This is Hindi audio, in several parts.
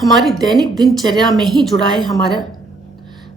हमारी दैनिक दिनचर्या में ही जुड़ा है हमारा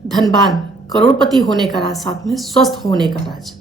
धनवान करोड़पति होने का राज, साथ में स्वस्थ होने का राज।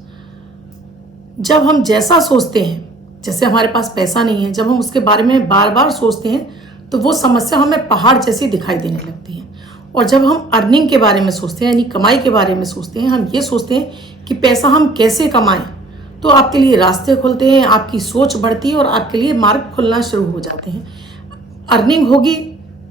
जब हम जैसा सोचते हैं, जैसे हमारे पास पैसा नहीं है, जब हम उसके बारे में बार बार सोचते हैं तो वो समस्या हमें पहाड़ जैसी दिखाई देने लगती है। और जब हम अर्निंग के बारे में सोचते हैं, यानी कमाई के बारे में सोचते हैं, हम ये सोचते हैं कि पैसा हम कैसे कमाएं, तो आपके लिए रास्ते खुलते हैं, आपकी सोच बढ़ती है और आपके लिए मार्ग खुलना शुरू हो जाते हैं। अर्निंग होगी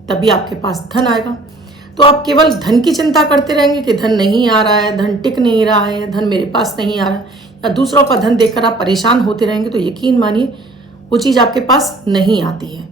तभी आपके पास धन आएगा। तो आप केवल धन की चिंता करते रहेंगे कि धन नहीं आ रहा है, धन टिक नहीं रहा है, धन मेरे पास नहीं आ रहा है, या दूसरों का धन देखकर आप परेशान होते रहेंगे, तो यकीन मानिए वो चीज़ आपके पास नहीं आती है।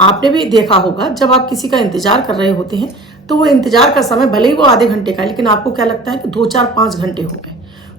आपने भी देखा होगा, जब आप किसी का इंतजार कर रहे होते हैं तो वो इंतजार का समय भले ही वो आधे घंटे का है, लेकिन आपको क्या लगता है कि 2, 4, 5 घंटे हो गए।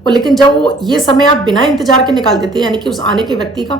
और लेकिन जब वो ये समय आप बिना इंतजार के निकाल देते हैं, यानी कि उस आने के व्यक्ति का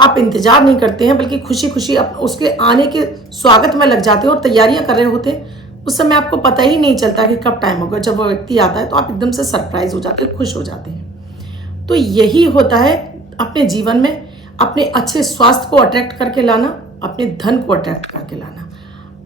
आप इंतजार नहीं करते हैं, बल्कि खुशी खुशी उसके आने के स्वागत में लग जाते हैं और तैयारियां कर रहे होते हैं, उस समय आपको पता ही नहीं चलता कि कब टाइम होगा। जब वो व्यक्ति आता है तो आप एकदम से सरप्राइज हो जाते हैं, खुश हो जाते हैं। तो यही होता है अपने जीवन में अपने अच्छे स्वास्थ्य को अट्रैक्ट करके लाना, अपने धन को अट्रैक्ट करके लाना।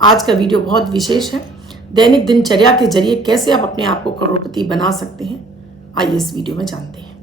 आज का वीडियो बहुत विशेष है। दैनिक दिनचर्या के जरिए कैसे आप अपने आप को करोड़पति बना सकते हैं, आइए इस वीडियो में जानते हैं।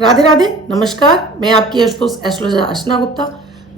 राधे राधे, नमस्कार। मैं आपकी एस्ट्रोलॉजर अर्चना गुप्ता,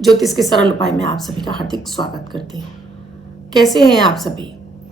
ज्योतिष के सरल उपाय में आप सभी का हार्दिक स्वागत करती हूँ। कैसे हैं आप सभी?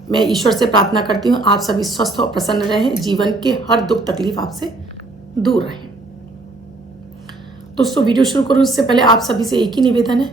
मैं ईश्वर से प्रार्थना करती हूँ आप सभी स्वस्थ और प्रसन्न रहें, जीवन के हर दुख तकलीफ आपसे दूर रहें। दोस्तों, वीडियो शुरू करूँ उससे पहले आप सभी से एक ही निवेदन है,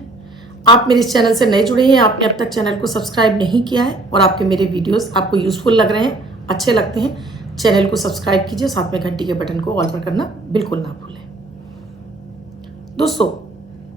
आप मेरे इस चैनल से नए जुड़े हैं, आपने अब तक चैनल को सब्सक्राइब नहीं किया है और आपके मेरे वीडियोस आपको यूजफुल लग रहे हैं, अच्छे लगते हैं, चैनल को सब्सक्राइब कीजिए, साथ में घंटी के बटन को ऑल पर करना बिल्कुल ना भूलें। दोस्तों,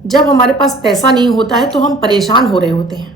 जब हमारे पास पैसा नहीं होता है तो हम परेशान हो रहे होते हैं,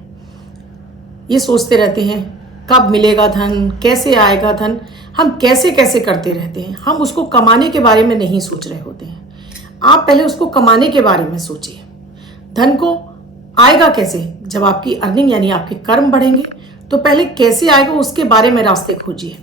ये सोचते रहते हैं कब मिलेगा धन, कैसे आएगा धन, हम कैसे कैसे करते रहते हैं। हम उसको कमाने के बारे में नहीं सोच रहे होते हैं। आप पहले उसको कमाने के बारे में सोचिए। धन को आएगा कैसे? जब आपकी अर्निंग यानी आपके कर्म बढ़ेंगे तो पहले कैसे आएगा उसके बारे में रास्ते खोजिए।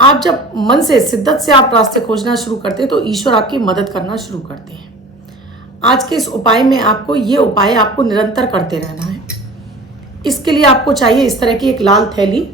आप जब मन से, शिद्दत से आप रास्ते खोजना शुरू करते हैं तो ईश्वर आपकी मदद करना शुरू करते हैं। आज के इस उपाय में ये उपाय आपको निरंतर करते रहना है। इसके लिए आपको चाहिए इस तरह की एक लाल थैली।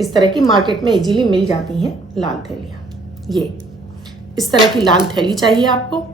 इस तरह की मार्केट में इजीली मिल जाती हैं लाल थैलियाँ। ये इस तरह की लाल थैली चाहिए आपको,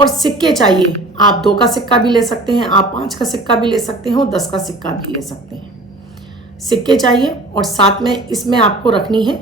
और सिक्के चाहिए। आप 2 का सिक्का भी ले सकते हैं, आप 5 का सिक्का भी ले सकते हैं और 10 का सिक्का भी ले सकते हैं। सिक्के चाहिए और साथ में इसमें आपको रखनी है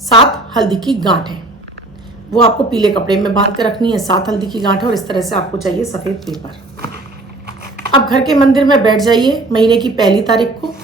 7 हल्दी की गांठें। वो आपको पीले कपड़े में बांध के रखनी है, 7 हल्दी की गांठें। और इस तरह से आपको चाहिए सफ़ेद पेपर। अब घर के मंदिर में बैठ जाइए महीने की पहली तारीख को,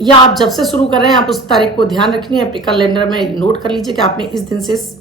या आप जब से शुरू कर रहे हैं आप उस तारीख को ध्यान रखनी है, अपने कैलेंडर में नोट कर लीजिए कि आपने इस दिन से इस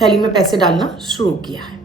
थैली में पैसे डालना शुरू किया है।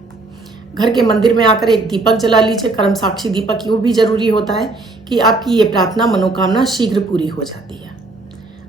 घर के मंदिर में आकर एक दीपक जला लीजिए। कर्म साक्षी दीपक यूँ भी जरूरी होता है कि आपकी ये प्रार्थना, मनोकामना शीघ्र पूरी हो जाती है।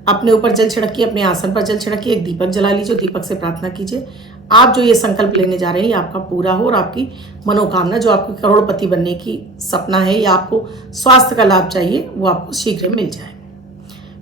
अपने ऊपर जल छिड़किए, अपने आसन पर जल छिड़किए, एक दीपक जला लीजिए, दीपक से प्रार्थना कीजिए आप जो ये संकल्प लेने जा रहे हैं ये आपका पूरा हो और आपकी मनोकामना, जो आपकी करोड़पति बनने की सपना है या आपको स्वास्थ्य का लाभ चाहिए, वो आपको शीघ्र मिल जाए।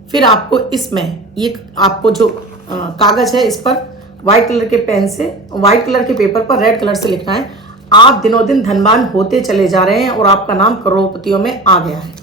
फिर आपको इसमें ये आपको जो कागज है, इस पर व्हाइट कलर के पेन से, व्हाइट कलर के पेपर पर रेड कलर से लिखना है, आप दिनों दिन धनवान होते चले जा रहे हैं और आपका नाम करोड़पतियों में आ गया है।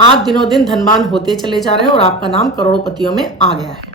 आप दिनों दिन धनवान होते चले जा रहे हैं और आपका नाम करोड़पतियों में आ गया है,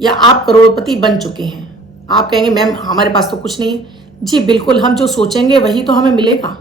या आप करोड़पति बन चुके हैं। आप कहेंगे मैम हमारे पास तो कुछ नहीं है। जी बिल्कुल, हम जो सोचेंगे वही तो हमें मिलेगा।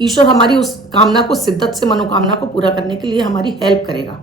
ईश्वर हमारी उस कामना को, शिद्दत से मनोकामना को पूरा करने के लिए हमारी हेल्प करेगा।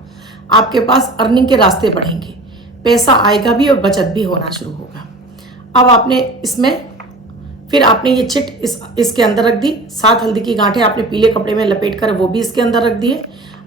आपके पास अर्निंग के रास्ते बढ़ेंगे, पैसा आएगा भी और बचत भी होना शुरू होगा। अब आपने इसमें, फिर आपने ये चिट इसके अंदर रख दी, 7 हल्दी की गांठें आपने पीले कपड़े में लपेट कर वो भी इसके अंदर रख दिए।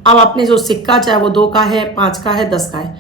अब आपने जो सिक्का, चाहे वो 2 का है, 5 का है, 10 का है,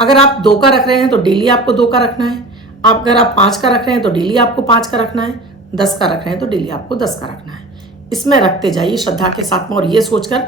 अगर आप 2 का रख रहे हैं तो डेली आपको 2 का रखना है। अगर आप 5 का रख रहे हैं तो डेली आपको 5 का रखना है। 10 का रख रहे हैं तो डेली आपको 10 का रखना है। इसमें रखते जाइए श्रद्धा के साथ में, और ये सोचकर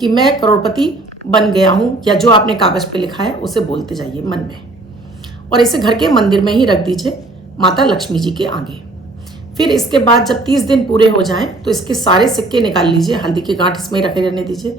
कि मैं करोड़पति बन गया हूँ, या जो आपने कागज पे लिखा है उसे बोलते जाइए मन में। और इसे घर के मंदिर में ही रख दीजिए, माता लक्ष्मी जी के आगे। फिर इसके बाद जब 30 दिन पूरे हो जाएं तो इसके सारे सिक्के निकाल लीजिए। हल्दी की गांठ इसमें रखे रहने दीजिए,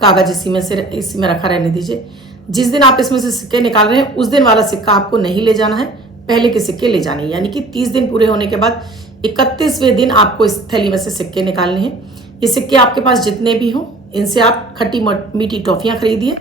कागज इसी में रखा रहने दीजिए। जिस दिन आप इसमें से सिक्के निकाल रहे हैं उस दिन वाला सिक्का आपको नहीं ले जाना है, पहले के सिक्के ले जाने हैं। यानी कि 30 दिन पूरे होने के बाद 31वें दिन आपको इस थैली में से सिक्के निकालने हैं। ये सिक्के आपके पास जितने भी हों इनसे आप खट्टी मीठी टॉफ़ियाँ खरीदिए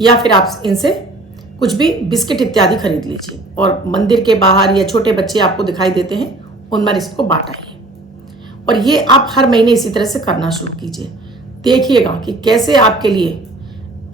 या फिर आप इनसे कुछ भी बिस्किट इत्यादि खरीद लीजिए और मंदिर के बाहर या छोटे बच्चे आपको दिखाई देते हैं उन पर इसको बांटाइए। और ये आप हर महीने इसी तरह से करना शुरू कीजिए। देखिएगा कि कैसे आपके लिए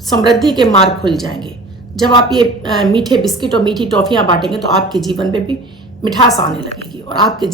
समृद्धि के मार्ग खुल जाएंगे। जब आप ये मीठे बिस्किट और मीठी टॉफ़ियाँ बांटेंगे तो आपके जीवन में भी मिठास आने लगेगी और आपके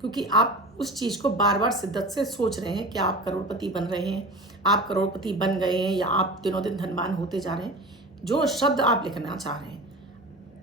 क्योंकि आप उस चीज़ को बार बार शिद्दत से सोच रहे हैं कि आप करोड़पति बन रहे हैं, आप करोड़पति बन गए हैं या आप दिनों दिन धनवान होते जा रहे हैं। जो शब्द आप लिखना चाह रहे हैं,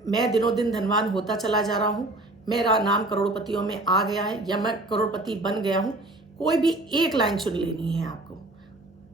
मैं दिनों दिन धनवान होता चला जा रहा हूँ, मेरा नाम करोड़पतियों में आ गया है या मैं करोड़पति बन गया हूँ, कोई भी एक लाइन चुन लेनी है। आपको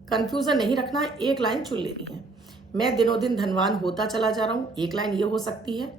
कन्फ्यूज़न नहीं रखना है, एक लाइन चुन लेनी है। मैं दिनों दिन धनवान होता चला जा रहा हूँ, एक लाइन ये हो सकती है।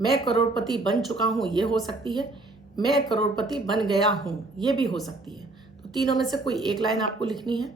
मैं करोड़पति बन चुका हूँ, ये हो सकती है। मैं करोड़पति बन गया हूँ, ये भी हो सकती है। तो तीनों में से कोई एक लाइन आपको लिखनी है।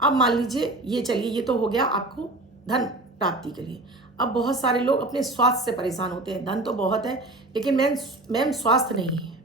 अब मान लीजिए ये, चलिए ये तो हो गया आपको धन प्राप्ति के लिए। अब बहुत सारे लोग अपने स्वास्थ्य से परेशान होते हैं। धन तो बहुत है लेकिन मैम स्वास्थ्य नहीं है।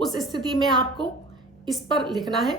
उस स्थिति में आपको इस पर लिखना है,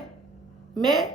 मैं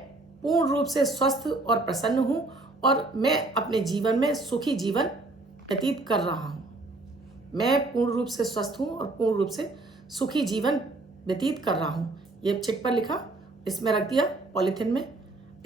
पूर्ण रूप से स्वस्थ और प्रसन्न हूँ और मैं अपने जीवन में सुखी जीवन व्यतीत कर रहा हूँ। मैं पूर्ण रूप से स्वस्थ हूँ और पूर्ण रूप से सुखी जीवन व्यतीत कर रहा हूँ। ये चिट पर लिखा, इसमें रख दिया पॉलीथिन में।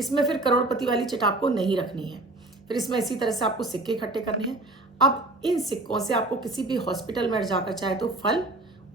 इसमें फिर करोड़पति वाली चिट आपको नहीं रखनी है। फिर इसमें इसी तरह से आपको सिक्के इकट्ठे करने हैं। अब इन सिक्कों से आपको किसी भी हॉस्पिटल में जाकर चाहे तो फल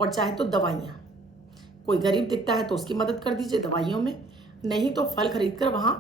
और चाहे तो दवाइयाँ, कोई गरीब दिखता है तो उसकी मदद कर दीजिए दवाइयों में, नहीं तो फल खरीद कर वहाँ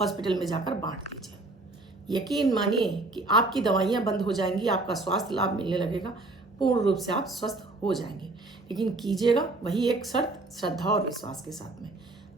हॉस्पिटल में जाकर बांट दीजिए। यकीन मानिए कि आपकी दवाइयाँ बंद हो जाएंगी, आपका स्वास्थ्य लाभ मिलने लगेगा, पूर्ण रूप से आप स्वस्थ हो जाएंगे। लेकिन कीजिएगा वही एक शर्त, श्रद्धा और विश्वास के साथ में।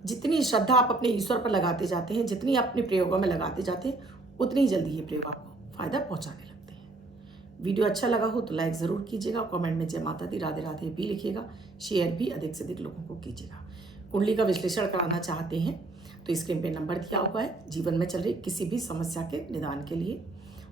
जितनी श्रद्धा आप अपने ईश्वर पर लगाते जाते हैं, जितनी अपने प्रयोगों में लगाते जाते हैं, उतनी जल्दी ये प्रयोग आपको फ़ायदा पहुंचाने लगते हैं। वीडियो अच्छा लगा हो तो लाइक ज़रूर कीजिएगा, कमेंट में जय माता दी राधे राधे भी लिखिएगा, शेयर भी अधिक से अधिक लोगों को कीजिएगा। कुंडली का विश्लेषण कराना चाहते हैं तो स्क्रीन पे नंबर दिया हुआ है, जीवन में चल रही किसी भी समस्या के निदान के लिए।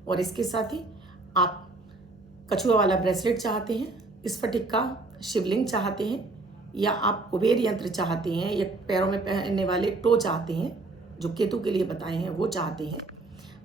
और इसके साथ ही आप कछुआ वाला ब्रेसलेट चाहते हैं, स्फटिक का शिवलिंग चाहते हैं, या आप कुबेर यंत्र चाहते हैं, या पैरों में पहनने वाले टो चाहते हैं जो केतु के लिए बताए हैं वो चाहते हैं,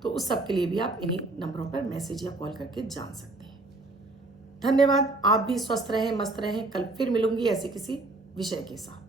तो उस सब के लिए भी आप इन्हीं नंबरों पर मैसेज या कॉल करके जान सकते हैं। धन्यवाद। आप भी स्वस्थ रहें, मस्त रहें। कल फिर मिलूंगी ऐसे किसी विषय के साथ।